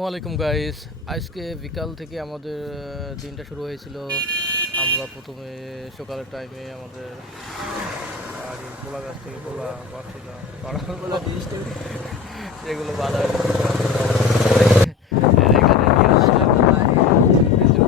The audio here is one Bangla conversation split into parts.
আসসালামাইকুম গাইস, আজকে বিকাল থেকে আমাদের দিনটা শুরু হয়েছিল। আমরা প্রথমে সকালের টাইমে আমাদের বাড়ির কোলা গাছ থেকে কোলা পাচ্ছিলাম, সেগুলো বাজারে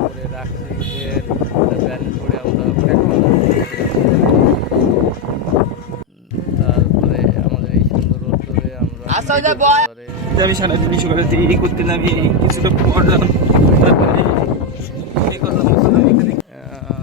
করে রাখছি, ভ্যান করে আমরা তারপরে আমাদের এই সুন্দর রোড ধরে আমরা আমি সারাদিন সকালে এই করতেলাম, এই কিছুটা পড়লাম,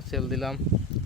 সেল দিলাম।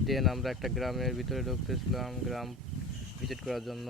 দেন আমরা একটা গ্রামের ভিতরে ঢুকতেছিলাম গ্রাম ভিজিট করার জন্য।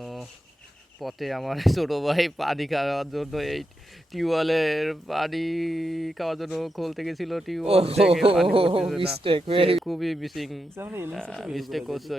পথে আমার ছোটো ভাই পানি খাওয়ার জন্য এই টিউবওয়েলের পানি খাওয়ার জন্য খুলতে গেছিলো, টিউবওয়েল থেকে পানি পড়তেছে না। খুবই মিস্টেক করছো,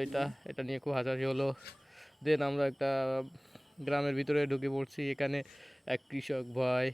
এটা নিয়ে খুব হাসাহাসি হলো। দেন আমরা একটা গ্রামের ভিতরে ঢুকে পড়ছি। এখানে এক কৃষক ভাই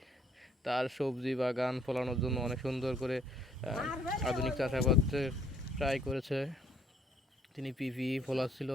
তার সবজি বাগান ফলানোর জন্য অনেক সুন্দর করে আধুনিক চাষাবাদের ট্রাই করেছে। তিনি পিভি ফলাচ্ছিল,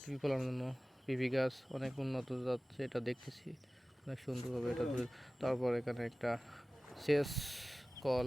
পিভি ফলানোর জন্য পিভি গাছ অনেক উন্নত যাচ্ছে, এটা দেখতেছি অনেক সুন্দরভাবে এটা। তারপর এখানে একটা সেচ কল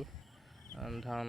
ধান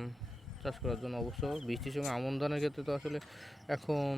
চাষ করার জন্য। অবশ্য বৃষ্টির সময় আমন ধানের ক্ষেত্রে তো আসলে এখন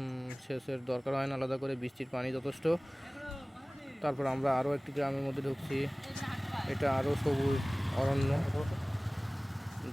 সেচের দরকার হয় না, আলাদা করে বৃষ্টির পানি যথেষ্ট। তারপর আমরা আরও একটি গ্রামের মধ্যে ঢুকছি, এটা আরও সবুজ অরণ্য।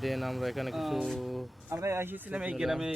দেন আমরা এখানে কিছু আমরা এসেছিলাম এই গ্রামে,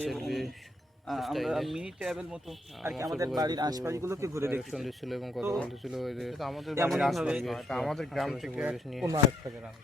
আমরা মিনি ট্রাভেল মতো আর কি আমাদের বাড়ির আশপাশগুলোকে ঘুরে দেখতেছিল দিচ্ছিল এবং কথা বলতেছিল। ওই যে আমাদের বাড়ির আশপাশ, আমাদের গ্রাম থেকে অন্য একটা গ্রাম,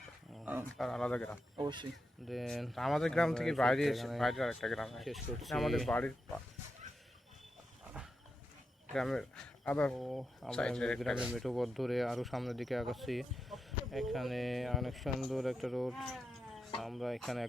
তার আলাদা গ্রাম অবশ্যই। দেন আমাদের গ্রাম থেকে বাইরে বাইরে আরেকটা গ্রাম শেষ করছি আমাদের বাড়ির গ্রামের আবার আমরা গ্রামের মেঠো পথ ধরে আরও সামনের দিকে আগাচ্ছি। এখানে অনেক সুন্দর একটা রোড। আমরা এখানে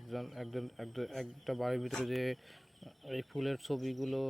একটা বাড়ির ভিতরে যে এই ফুলের ছবিগুলো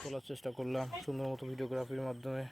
তোলার চেষ্টা করলাম সুন্দর মতো ভিডিওগ্রাফির মাধ্যমে।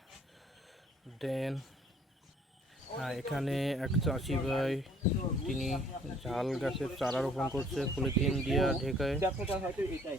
দেন এখানে এক চাষি ভাই, তিনি ঝাল গাছের চারা রোপণ করছে পলিথিন দিয়ে ঢেকায়।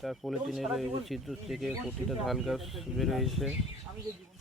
তার পলিথিনের এই যে ছিদ্র থেকে প্রতিটা ঝাল গাছ বের হয়েছে,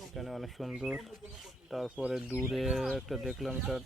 এখানে অনেক সুন্দর। তারপরে দূরে একটা দেখলাম একটা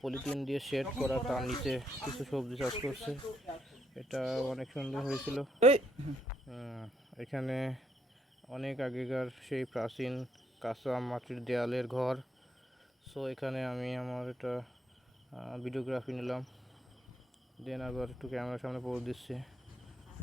পলিথিন দিয়ে শেড করা, তার নিচে কিছু সবজি চাষ করছে, এটা অনেক সুন্দর হয়েছিল। এখানে অনেক আগেকার সেই প্রাচীন কাঁচা মাটির দেয়ালের ঘর। সো এখানে আমি আমার একটা ভিডিওগ্রাফি নিলাম। দেন আবার একটু ক্যামেরার সামনে পোজ দিচ্ছি।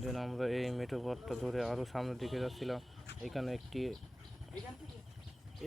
দেন আমরা এই মেঠো পথটা ধরে আরও সামনের দিকে যাচ্ছিলাম। এখানে একটি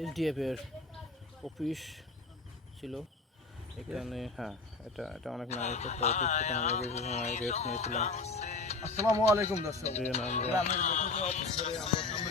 এসডিএফের অফিস ছিল এখানে। এটা এটা অনেক নাইস একটা অফিস, সেখানে আমরা কিছু সময় রেস্ট নিয়েছিলাম। আসসালামু আলাইকুম দর্শক। দেন আমরা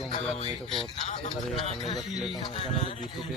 গ্রামের মেঠো পথ ধরে সামনে যাচ্ছিলাম। এখানে বৃষ্টিতে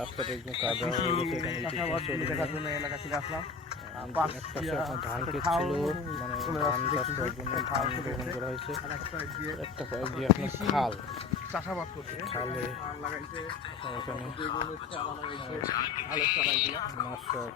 রাস্তাটা একদম কাদা হয়ে গেছে। এখানে এলাকা থেকে আসলাম। ধান ক্ষেত ছিল, মানে ধান চাষ করার জন্য ধান রোপণ করা হয়েছে। একটা পাশ দিয়ে আপনার খাল, চাষাবাদ করছে, খালে লাগাইছে এখানে মাছ আর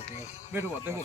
আপনার মেঠো পথ দেখুন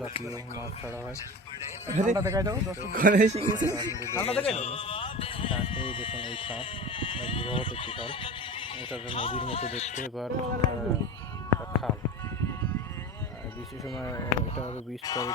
জাতীয় মাছ ছাড়া হয়। দেখাই দাও দর্শক। এই দেখুন এই খাল, বৃহৎ একটি খাল, এটা নদীর মতো দেখতে, এবার খাল বৃষ্টির সময় এটা আরও বিস্তার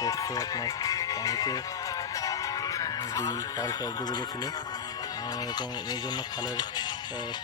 করছে আপনার পানিতে। খাল ডুবে গেছিলো এবং এই জন্য খালের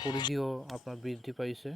পরিধিও আপনার বৃদ্ধি পাইছে।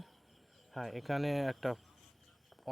এখানে একটা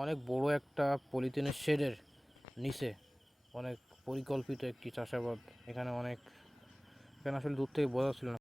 অনেক বড় একটা পলিথিনের শেডের নিচে অনেক পরিকল্পিত একটি চাষাবাদ। এখানে আসলে দূর থেকে বোঝা ছিল না।